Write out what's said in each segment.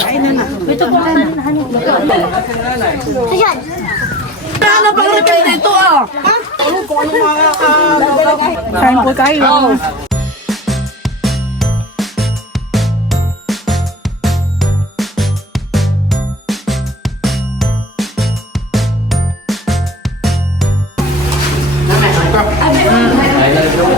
Ito po ang hanip. Ayan. Ano pa rin kayo dito ah? Kain po tayo.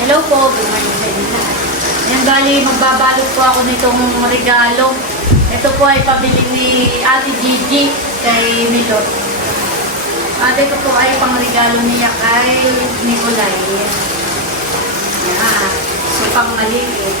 Hello po, good morning sa inyo lahat. Ayan, bali, magbabalot po ako nitong regalo. Ito po ay pabili ni Ate Gigi kay Milot. Ate ko po ay pangregalo niya kay Nicolay. Ayan, supang maliit.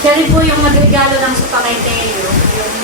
Siya rin po yung nagregalo ng supa kay Teo, yung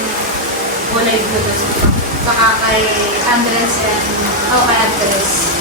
kulay blue na supa. Saka kay Andres and, kay Andres.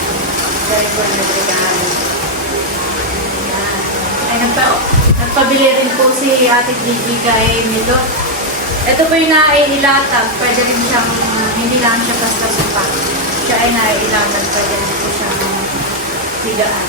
Siya rin po yung nagregalo. Ay, nagpabili rin po si Ate Gigi kay Milo. Ito po yung naiilatag. Pwede rin siyang, hindi lang siya basta supa. Siya ay naiilatag. Pwede rin po siyang higaan.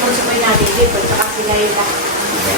Kung sa po yung nalilito, tsaka sila yung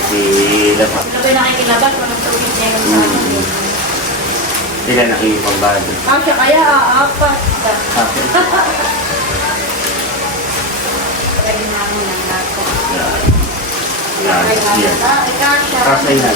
sila po yung nakikilabat. Walang tubig niya yung sa akin. Sila nakikipagbago. Siya kaya apat. Pwede namin ang lato. Kasay na.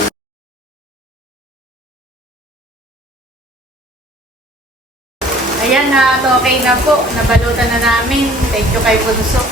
Ayan na, okay na po. Nabalutan na namin. Thank you kay Bunso.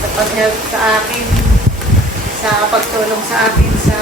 Sa pag-help sa akin. Sa pagtulong sa akin sa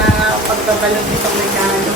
pagbabalot nitong regalo.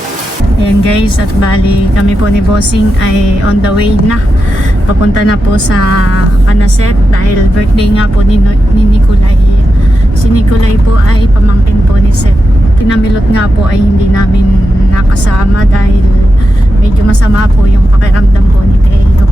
Ayan guys, at bali kami po ni Bossing ay on the way na. Papunta na po sa Kanaset dahil birthday nga po ni Nicolay. Si Nicolay po ay pamangkin po ni Seth. Kinamilot nga po ay hindi namin nakasama dahil medyo masama po yung pakiramdam po ni Teo.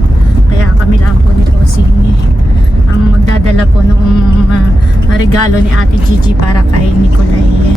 Kaya kami lang po ni Bossing ang magdadala po noong regalo ni Ate Gigi para kay Nicolay.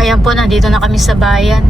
Ayan po, nandito na kami sa bayan.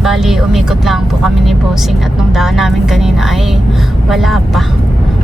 Bali, umikot lang po kami ni Bossing at nung daan namin kanina ay wala pa.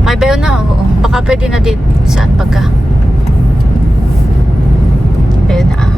May bayo na, oo. Baka pwede na dito. Saan pagka? Bayo na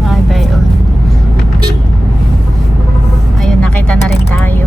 May bayo. Ayun, nakita na rin tayo.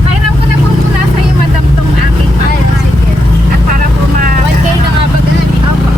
Kailan ko na po muna sa'yo, madam, tong aking sige. At para po 1K na nga ba ganun? Opo.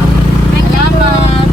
Salamat.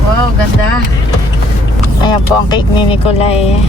Wow, ganda. Ayan po ang cake ni Nicolay.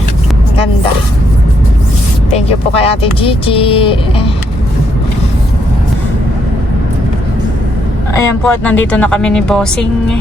Ganda. Thank you po kay Ate Gigi. Ayan po, at nandito na kami ni Bossing.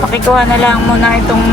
Pakikuha na lang muna itong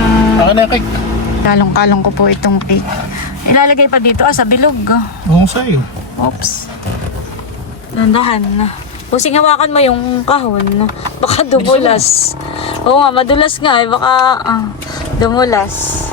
kalong-kalong ko po itong cake. Ilalagay pa dito sa bilog. Oo, sa'yo. Oops. Nandahan na. Bossing, hawakan mo yung kahon. Baka dumulas. Oo nga, madulas nga eh. Baka dumulas.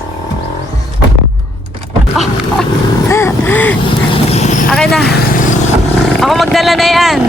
Okay na. Ako magdala na yan.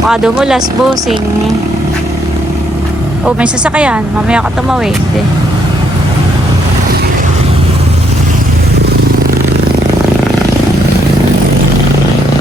Baka dumulas, Bossing. Oh, may sasakyan. Mamaya ka tumawid eh.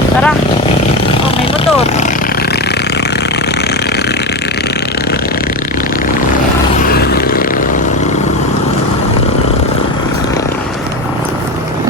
Tara. Oh, may motor.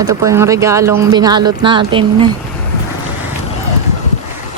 Ito po yung regalong binalot natin.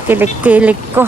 Kilik-kilik ko.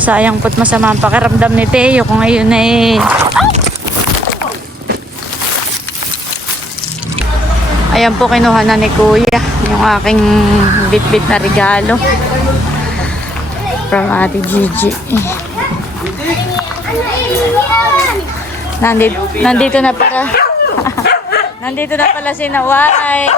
Sayang po't masama ang pakiramdam ni Teo kung ngayon ay... Ayan po, kinuha na ni Kuya yung aking bit-bit na regalo from Ate Gigi. Nandito na para Nandito na pala si Naway.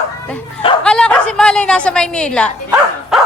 Akala ko si Mahal ay nasa Maynila.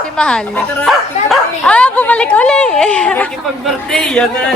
Si Mahal. Ah, bumalik uli. Nakikipag-birthday, yan na.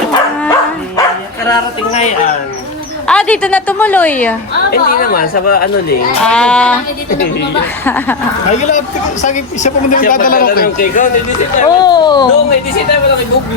Kararating na yan. Ah, dito na tumuloy. Hindi naman, sa ano din. Ah, Ay, gila, siya po hindi Siya magdadala pala ko. ng cake. Oh, hindi siya. Oo. Doon, hindi siya pala kay Google.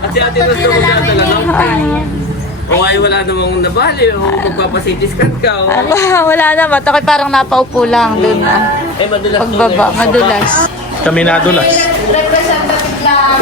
At si Ate Rose ko magdadala ng cake. O ay wala namang nabali. O magpapasitis scan ka. O. wala naman. Ito parang napaupo lang doon. Eh, madulas doon Pagbaba, eh. madulas. Kami nadulas. Representative lang.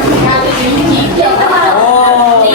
Oh!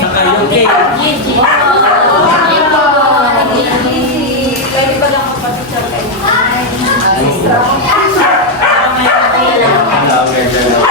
Saka yung cake.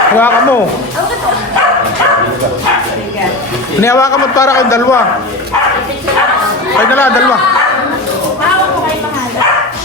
Hawakan mo. Hinihawakan mo para kayong dalawa. Ay, dalawa.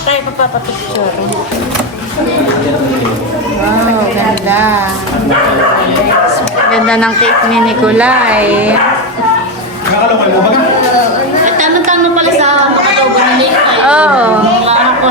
Tayo papapapicture. Wow, ganda. Ganda ng cake ni Nicolay. Nakakalawal mo ba? At tama-tama pala sa makatobo ni Nicolay. Oo. Mga anak ko.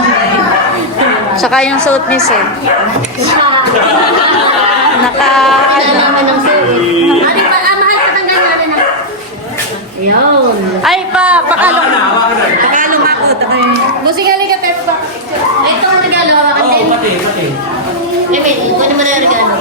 Tsaka yung suot ni Sid. Naka... Alaman ng suot. Ate pa, mahal ka tanggal natin na. Yun. Ay, pakalong. Hawakan na. Pakalong ako. Busing halika tayo pa. Ito ang regalo. Hawakan Oo, din. pati. Emin, ano mo na regalo?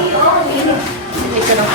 Ito lang.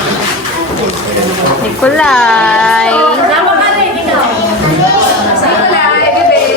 Nicolay. Tama ka rin, ikaw.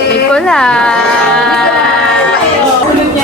Nicolay.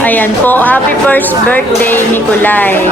Ayan po, happy first birthday, Nicolay.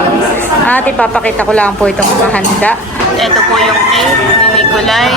At ipapakita ko lang po itong mga handa. Ito po yung cake ni Nicolay.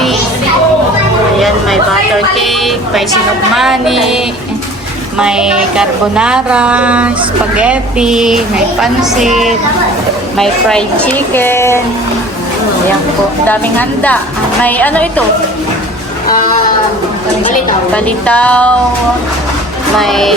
Ayan, may butter cake, may sinugmani, may carbonara, spaghetti, may pansit, may fried chicken. Ayan po, daming handa. May ano ito? Balitaw. Palitaw, may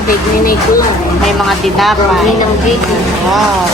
Cake ni Nicolay. may mga tinapay. May ng cake. Wow.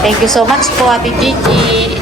Thank you so much po, Ate Gigi,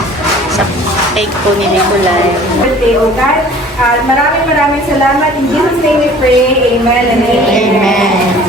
sa cake po ni Nicolay. birthday, O God. At maraming salamat. In Jesus' name we pray. Amen and amen.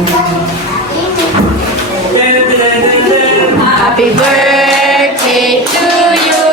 Happy birthday to you.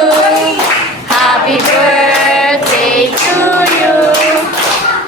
Happy birthday to you.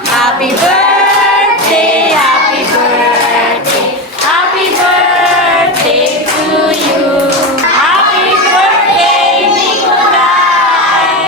Happy birthday, happy birthday. Happy birthday to you. Happy birthday, Nicolay.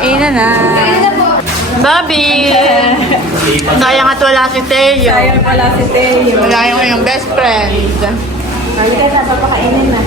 Kain na na. Bobby! Sayang at wala si Teo. Sayang pala si Teo. Wala yung iyong best friend. Halika na, papakainin na.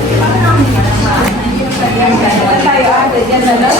Tayo agad. Yan na lang.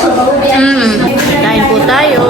Kain po tayo.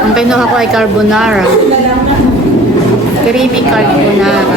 Ang kinuha ko ay carbonara. Creamy carbonara.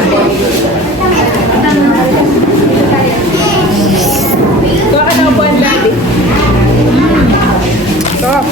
Ito ka na buwan natin. Stop.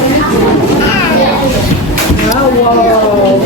Wow.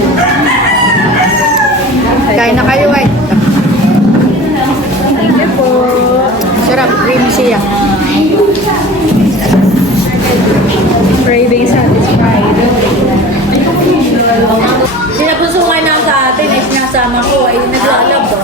Kain na kayo ay. Thank you po. Sarap, creamy siya. Craving satisfied. Sinapusungan na sa atin ay sinasama ko ay naglalaba.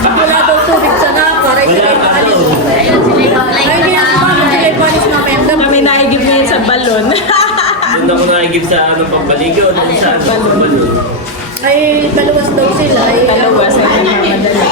Wala daw tubig sa nakar ay sila ipalis. Ay hindi na mama sila ipalis mamayang gabi. Kami naigib niya sa balon. Doon ako nakigib sa ano pampaligaw. Doon sa ano pampaligaw. Ay taluwas daw sila. Ay Taluwas na madala.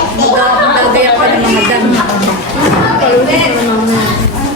magagayak pa ng mga dami.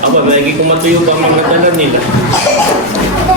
Aba, lagi kong matuyo pa mga dala nila.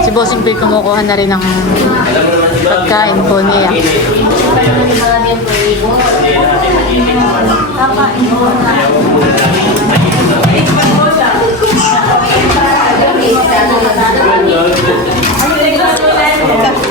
Si Bossing Boy kumukuha na rin ng Alam mo naman si Bobby. pagkain po niya.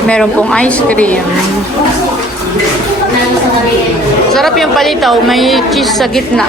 Meron pong ice cream. Nalo sa kanila. Sarap yung palitaw, may cheese sa gitna.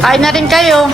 Kain na rin kayo.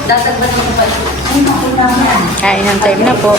Kain ng time na po.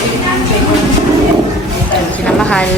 Sinamahal.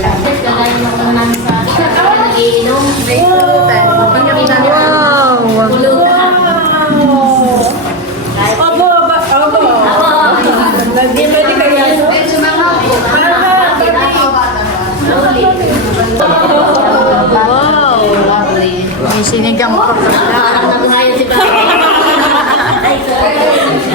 May sinigang pa pala.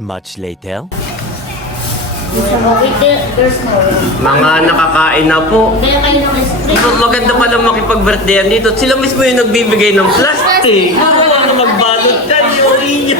Much later. Mga nakakain na po. Maganda pala makipag-birthdayan dito. Sila mismo yung nagbibigay ng plastic. Ano magbalot kayo, inyo.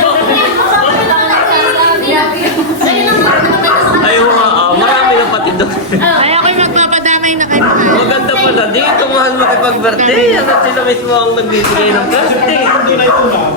Ayaw nga, marami na pati doon. Ay, ako'y magpapadamay na kayo. Maganda pala dito, mahal makipag-birthday. Ano sila mismo ang nagbibigay ng plastic.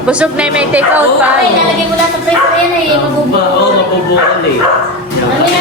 Busog na yung may take out pa. Ay, nalagay ko lang sa press ko yan eh. Mabubuo. Oo, mabubuon eh.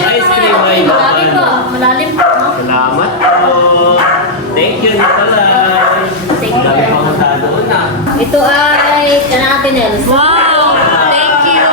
Ice cream ay Malalim po. Malalim po. Salamat po. Thank you, Nicolai. Dami pa ang doon na. Ito ay kanapin Nels. Wow! Thank you!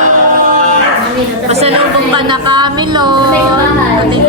Pasalubong ka na kami, Lord. Hindi nakarating.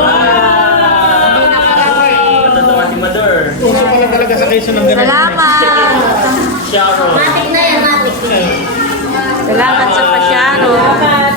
Si Mother. Puso pala talaga sa Quezon ng ganun. Salamat! Shower. Matik na yan, matik. Salamat sa pasyaro.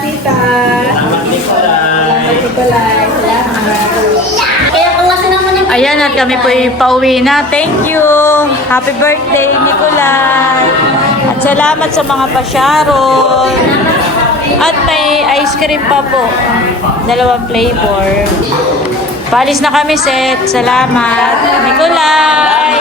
Tita. Salamat, Nicolai. Kaya kung kasi naman yung... Ayan, at kami po pauwi na. Thank you! Happy birthday, Nicolai! At salamat sa mga pasyaro. At may ice cream pa po. 2 flavor. Palis na kami, Seth. Salamat. Nicolai!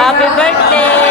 Happy birthday!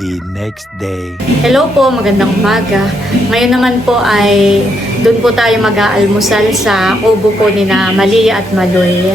The next day. Hello po, magandang umaga. Ngayon naman po ay doon po tayo mag-aalmusal sa kubo po ni na Malia at Maloy.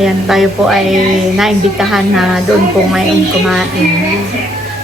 Ayan, tayo po ay naimbitahan na doon po ngayon kumain.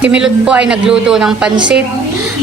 Kimilot po ay nagluto ng pansit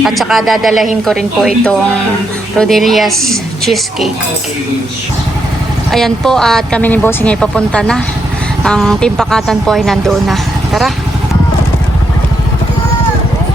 at saka dadalahin ko rin po itong Rodelia's cheesecake. Ayan po at kami ni Bossing ay papunta na. Ang timpakatan po ay nandoon na. Tara!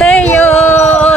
Teo!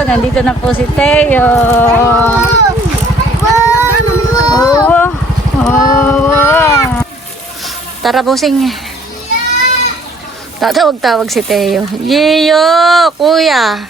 Nandito na po si Teo. Oh, oh. Tara, Bossing. Tatawag-tawag si Teo. Gio! Kuya!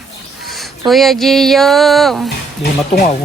Kuya Gio! Hindi matungaw.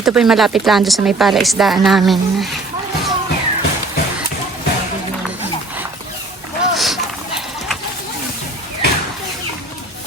Ito po yung malapit lang doon sa may palaisdaan namin.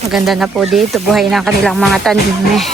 Maganda na po dito. Buhay na ang kanilang mga tanim eh.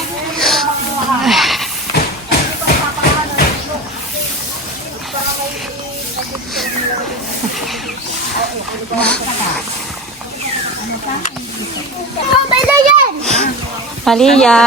Malia.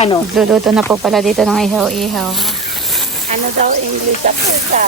Ano? Luluto na po pala dito ng ihaw-ihaw. Ano daw English sa pusa?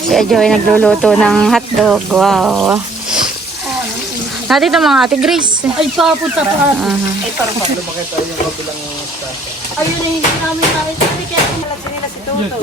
Si Joy nagluluto ng hotdog. Wow. Nandito mga ate Grace. Ay, papunta pa. Ay, parang ayun na, hindi namin nakita. Hindi kaya kumalatsin nila si Toto.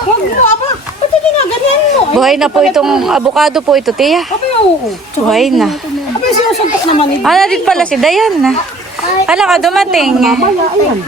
Huwag mo, apa. Ba't hindi nga ganyan mo? Buhay na po itong avocado po ito, Tia. Abi, oo. Buhay na. Abi, sinusuntok naman ito. Ah, nandito pala si Dayan. Kala ka dumating. Ayan.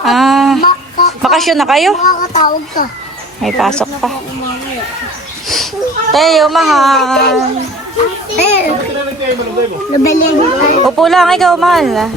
Ah, bakasyon na kayo? Makakatawag ka. May pasok pa. Teo, mahal. Eh, nabili niyo tayo. Upo lang, ikaw, mahal.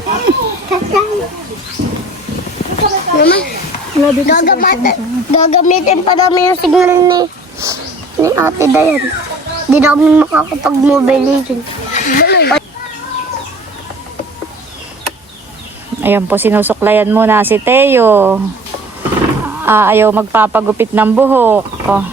Gagamitin pa namin yung signal ni Ate Dayan. Hindi na kami makakapag-mobile legend. Ayan po, sinusuklayan muna si Teo. Ayaw magpapagupit ng buhok. Oh.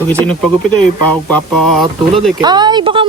Pag ito pagupit eh, papatulad eh. Kaya Ay, baka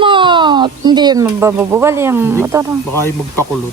hindi yan mababuwal yung motor. baka yung magpakulot.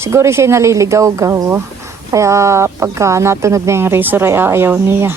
Siguro siya naliligaw-gaw. Kaya pagka natunog na yung razor ay ayaw niya.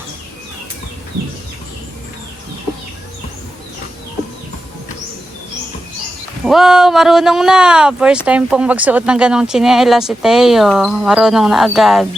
Wow, marunong na. First time pong magsuot ng ganong tsinelas si Teo. Marunong na agad.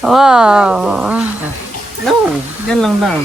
Wow. No, yan lang na.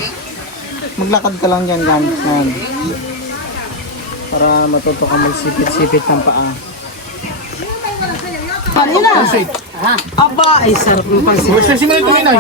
Maglakad ka lang dyan gamit yan. Para matuto ka magsipit-sipit ng paa. Ano na? Aba, ay sarap ng pansin. Basta si May kuminay.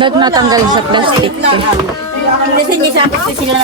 Not matanggal sa plastic.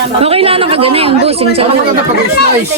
Okay na nakagana yung busing sa Ano na pag-slice?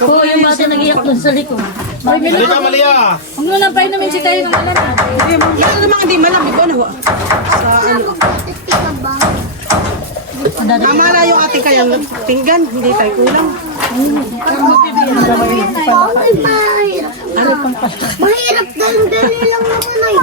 Oo, yung bata nag-iyak dun sa likod. Hindi ka mali ah. Huwag mo lang painumin si Tayo ng alam. Yan naman hindi malamig. Ano ba? Tama na yung ating kayang pinggan. Hindi tayo kulang. Mahirap dali lang naman ay.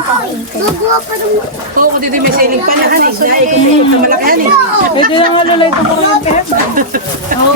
Nagawa pa naman. Oo, dito may siling pa na hanis. Naikumpulot na malakihan eh. Pwede lang halulay ito po yung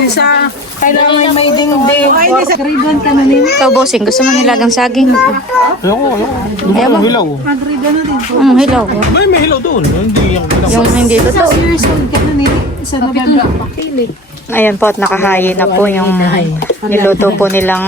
Isa, kailangan may dingding. Ay, hindi sa ribbon ka na nila. Ikaw, bossing, gusto mo nilagang saging? Ayoko. Ayaw mo hilaw. Hilaw. May hilaw doon. Hindi yung hilaw. Yung hindi totoo. Ayan po at nakahayin na po yung niluto po nilang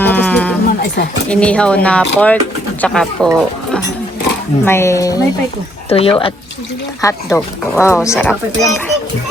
inihaw na pork. Tsaka po may tuyo at hotdog. Wow, sarap.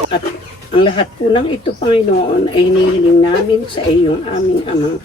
At ang lahat po ng ito, Panginoon, ay hinihiling namin sa iyong aming amang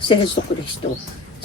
si Jesu Cristo.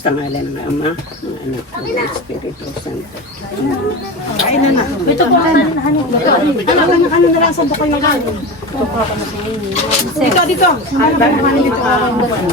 Sa ngalan ng Ama, ng Anak, ng Espiritu Santo. Kain na na. Ito po ang ano na lang sa buko yung gano'n. Dito.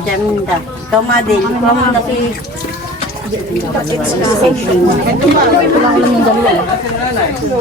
Ganda. Ikaw, Madel. Ikaw mo na si...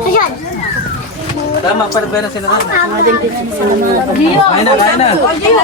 Ayan. Tama, para sila na.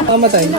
Mamatay.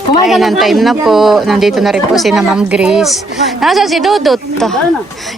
Kumain ng time na po. Nandito na rin po si na Ma'am Grace. Nasaan si Dudut?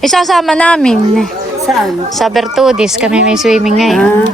Isasama namin. Saan? Sa Bertudis. Kami may swimming ngayon.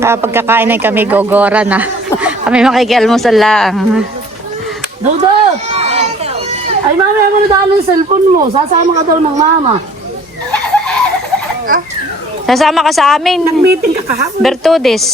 Pagkakain ay kami gogora na. Kami makikialmusal lang. Dudot! Ay, mami, ano na daan yung cellphone mo? Sasama ka daw ng mama. Sasama ka sa amin. Meeting ka kahapon. Bertudis.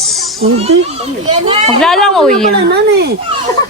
Hindi. Maglalangoy. Nani.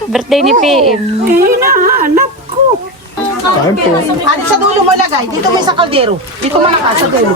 Birthday ni PM. Hinahanap ko. Kain po. Ano sa dulo mo lagay? Dito may sa kaldero. Dito mo na sa dulo.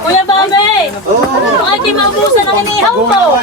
Kuya Babe! Bakit di maubusan ang inihaw mo?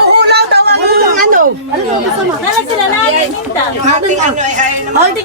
Hulaw daw ang ano. Nalag sila lagi, Ninta. Ating ano ay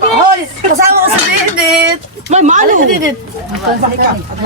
Hoy, kasama ko si Didit. May malo. Didit.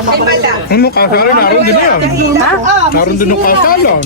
Ay mala. Ano kasalan? Naroon din yan. Naroon din yung kasalan.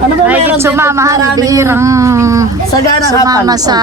Ano ba Ay, sumamahan birang sumama sa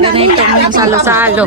ganitong salo-salo.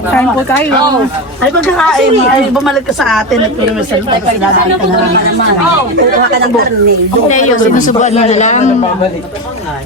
Kain po kayo. Ay pagkakain, ay bumalik ka sa atin at puro may salita ka sinasali ka naman. Kuha ka ng karne. Teo, sinusubuan mo na lang.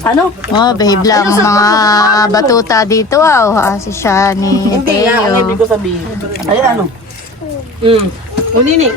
Ano? Oh, babe lang. Mga batuta dito. Wow, si Shani. Hindi yan, ang ibig Teo. ko sabihin. Ay ano? Unini.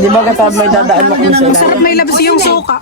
Di ba kasama may dadaan mo kung sila? Sarap may labas yung suka.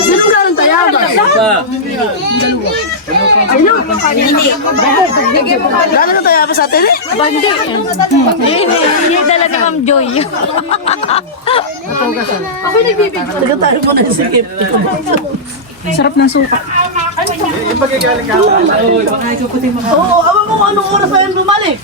Sinong galing tayaga? Sino? Galing tayaga sa atin eh? Hindi dala ni Ma'am Joy. Taga tayo mo na sikip. Sarap ng suka. Oo, awa mo kung anong oras tayo bumalik.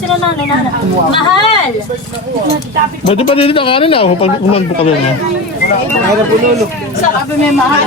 Sino nanay? Mahal! Pwede pa din ito kanin na. Pag umanbo ka doon. Sabi may mahal.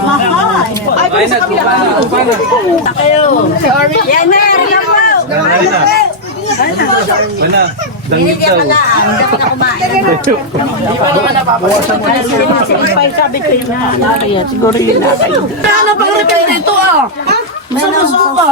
Mahal. Ay, pero sa kabila. Yan na, yan po. Wala. Dangit daw. Sabi ko yun na. Siguro yun na. Ano pang repair nito ah? Masama suka.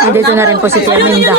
Nandito na rin po si Tia Minda.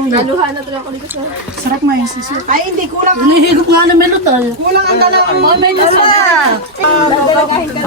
kuya. Naluhan na talaga ako dito sa... Sarap nga yung sisi. Ay, hindi. Kulang. Hinihigop nga na melotal. Kulang ang dalawang. Oh, may dalawa.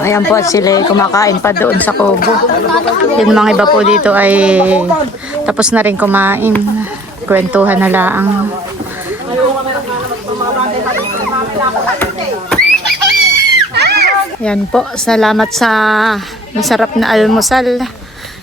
Ayan po at sila ay kumakain pa doon sa kubo. Yung mga iba po dito ay tapos na rin kumain. Kwentuhan na lang. Yan po, salamat sa masarap na almusal.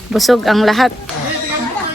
Busog ang lahat.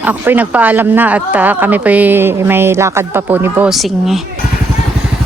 Ako po'y nagpaalam na at kami po'y may lakad pa po ni Bossing.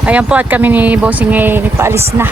Ayan po at kami ni Bossing ay paalis na.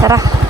Tara.